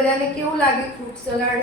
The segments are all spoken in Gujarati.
બધાને કેવું લાગ્યું ફ્રૂટ સલાડ?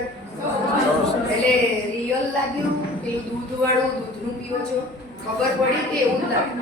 એટલે રિયલ લાગ્યું? પેલું દૂધવાળું દૂધનું પીવો છો ખબર પડી કે એવું લાગ્યું?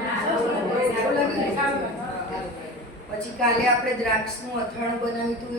પછી કાલે આપણે દ્રાક્ષનું અથાણું બનાવ્યું હતું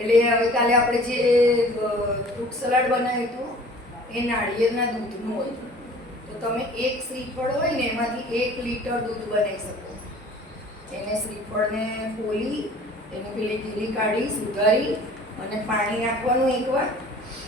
એટલે હવે કાલે આપણે જે ફ્રૂટ સલાડ બનાવ્યું હતું એ નાળિયેરના દૂધનું હતું. તો તમે એક શ્રીફળ હોય ને એમાંથી 1 લીટર દૂધ બનાવી શકો. એને શ્રીફળને ફોલી એની પેલી ગીરી કાઢી સુધારી અને પાણી નાખવાનું એકવાર,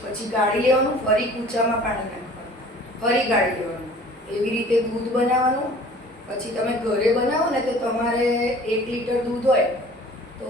પછી ગાળી લેવાનું, ફરી કૂચામાં પાણી નાખવાનું, ફરી ગાળી લેવાનું. એવી રીતે દૂધ બનાવવાનું. પછી તમે ઘરે બનાવો ને તો તમારે 1 લીટર દૂધ હોય તો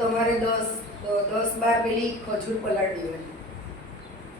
તમારે 10-12 પેલી ખજૂર પલાળી દેવાની.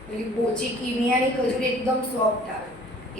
પેલી પોચી કિમિયાની ખજૂર એકદમ સોફ્ટ આવે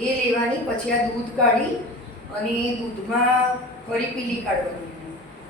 એ લેવાની. પછી આ દૂધ કાઢી અને દૂધમાં ફરી પીલી કાઢવાની.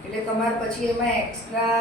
એટલે તમારે પછી એમાં એક્સ્ટ્રા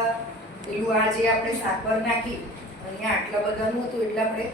પેલું આ જે આપણે સાકર નાખી, અહીંયા આટલા બધાનું હતું એટલે આપણે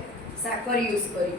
સાકર યુઝ કરી.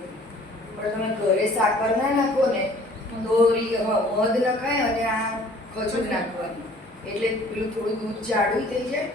પણ તમે ઘરે સાકર ના નાખો ને તો મધ નખાય અને આ ખજૂર નાખવાની એટલે પેલું થોડું દૂધ જાડું થઈ જાય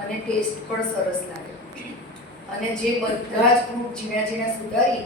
અને ટેસ્ટ પણ સરસ લાગે. અને જે બધા જ ફ્રૂટ ઝીણા ઝીણા સુધારી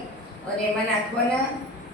અને એમાં નાખવાના.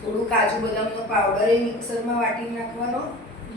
થોડું કાજુ બદામનો પાવડર એ મિક્સરમાં વાટીને નાખવાનો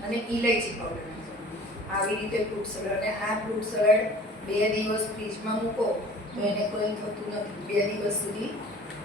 અને ઇલાયચી પાવડર નાખવાનો. આવી રીતે ફ્રૂટ સલાડ. અને આ ફ્રૂટ સલાડ 2 દિવસ ફ્રીજમાં મૂકો તો એને કંઈ થતું નથી. 2 દિવસ સુધી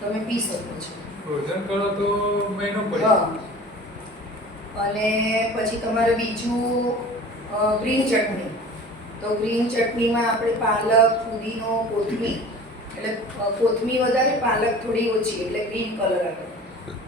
તમે પી શકો છો. ફ્રોઝન કરો તો મહિનો પડે. અને પછી તમારે બીજું ગ્રીન ચટણી. તો ગ્રીન ચટણીમાં આપણે પાલક, ફુદીનો, કોથમીર, એટલે કોથમીર વધારે, પાલક થોડી ઓછી, એટલે ગ્રીન કલર આવે.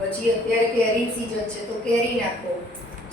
પછી અત્યારે કેરી સીઝન છે તો કેરી નાખો.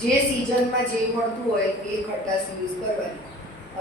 જે સિઝનમાં જે મળતું હોય એ ખટાશ યુઝ કરવાની.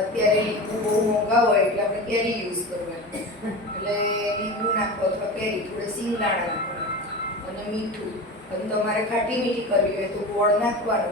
અત્યારે લીંબુ બહુ મોંઘા હોય એટલે આપણે કેરી યુઝ કરવાની. એટલે લીંબુ નાખો અથવા કેરી, થોડે સિંગદાણા નાખવાના અને મીઠું. અને તમારે ખાટી મીઠી કરવી હોય તો ગોળ નાખવાનો,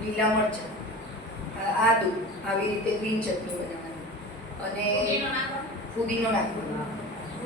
લીલા મરચાં, આદુ. આવી રીતે ગ્રીન ચટણી બનાવવાની. અને ફુદીનો નાખવાનો,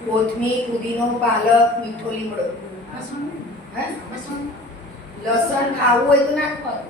કોથમીર, ફુદીનો, પાલક, મીઠો લીમડો. લસણ ખાવું હોય તો નાખવાનું.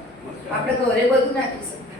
આપણે ઘરે બધું નાખી શકીએ.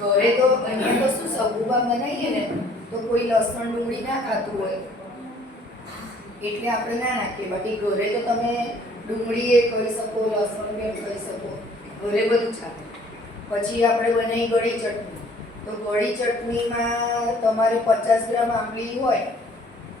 ઘરે તો અહીંયા તો શું સબુબા બનાવીએ ને તો કોઈ લસણ ડુંગળી ના ખાતું હોય એટલે આપણે ના નાખીએ. બાકી ઘરે તો તમે ડુંગળી એ કરી શકો, લસણ બી કરી શકો, ઘરે બધું ચાલે. પછી આપણે બનાવી ગળી ચટણી. તો ગળી ચટણીમાં તમારે 50 ગ્રામ આંબલી હોય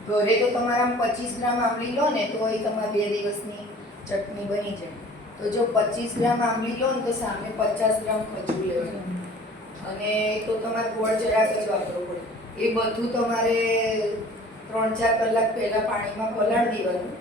ઘરે તો તમારે આમ 25 ગ્રામ આંબલી લો ને તો એ તમારે 2 દિવસની ચટણી બની જાય. તો જો 25 ગ્રામ આંબલી લો ને તો સામે 50 ગ્રામ ખજૂર લેવાનું અને તો તમારે ગોળ જરાક જ વાપરવો પડે. એ બધું તમારે 3-4 કલાક પહેલાં પાણીમાં પલાળી દેવાનું.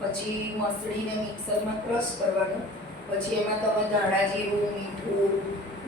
પછી મસળીને મિક્સરમાં ક્રશ કરવાનું. પછી એમાં તમે ધાણા જીરું, મીઠું,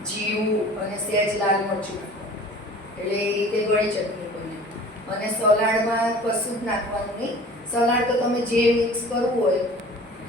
જીરું અને સહેજ લાલ મરચું નાખવાનું. એટલે એ રીતે ગળી ચટણી બને. અને સલાડમાં કશું જ નાખવાનું નહીં. સલાડ તો તમે જે મિક્સ કરવું હોય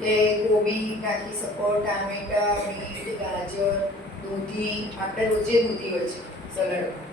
કે કોબી નાખી શકો, ટામેટા, બીટ, ગાજર, દૂધી. આપણે રોજે દૂધી હોય છે સલાડમાં.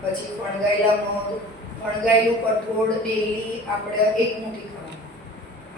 પછી ફણગાયેલા મગ, ફણગાયેલું કઠોળ ડેલી આપણે 1 મુઠ્ઠી ખાવાનું.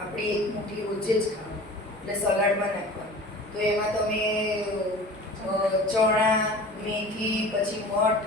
આપણી 1 મુઠ્ઠી રોજે જ ખાવાનું એટલે સલાડમાં નાખવાનું. તો એમાં તમે ચણા, મેથી, પછી મઠ,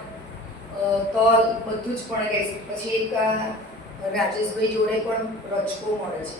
તલ બધું જ ફણગાઈ શકે. પછી એક રાજેશભાઈ જોડે પણ રચકો મળે છે.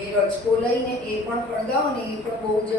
એ રચકો લઈને એ પણ ફણગાવો ને એ પણ બહુ જ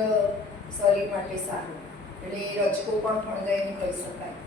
શરીર માટે સારું. એટલે એ રચકો પણ ફણગાઈને ખાઈ શકાય.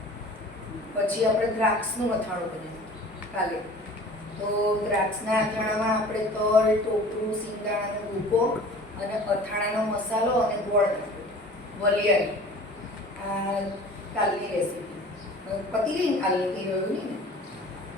પછી આપણે દ્રાક્ષનું અથાણું બનાવ્યું કાલે. તો દ્રાક્ષના અથાણામાં આપણે તલ, ટોપરું, સિંગદાણાનો ભૂકો અને અથાણાનો મસાલો અને ગોળ નાખ્યો, વલિયારી. આ કાલની રેસીપી પતી ગઈ ને, કાલની રહ્યું નહીં ને.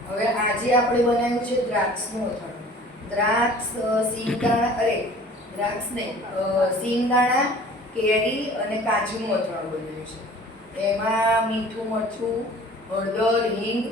હવે આજે આપણે બનાવ્યું છે દ્રાક્ષનું અથાણું. દ્રાક્ષ, સિંગદાણા, કેરી અને કાજુનું અથાણું બનાવ્યું છે. એમાં મીઠું, મરચું, હળદર, હિંગ,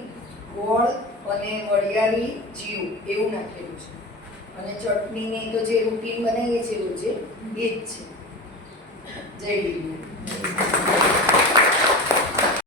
ગોળ અને વરિયાળી, જીરું એવું નાખેલું છે. અને ચટણીને તો જે રૂટીન બનાવીએ છીએ રોજે એ જ છે. જય હિન્દ.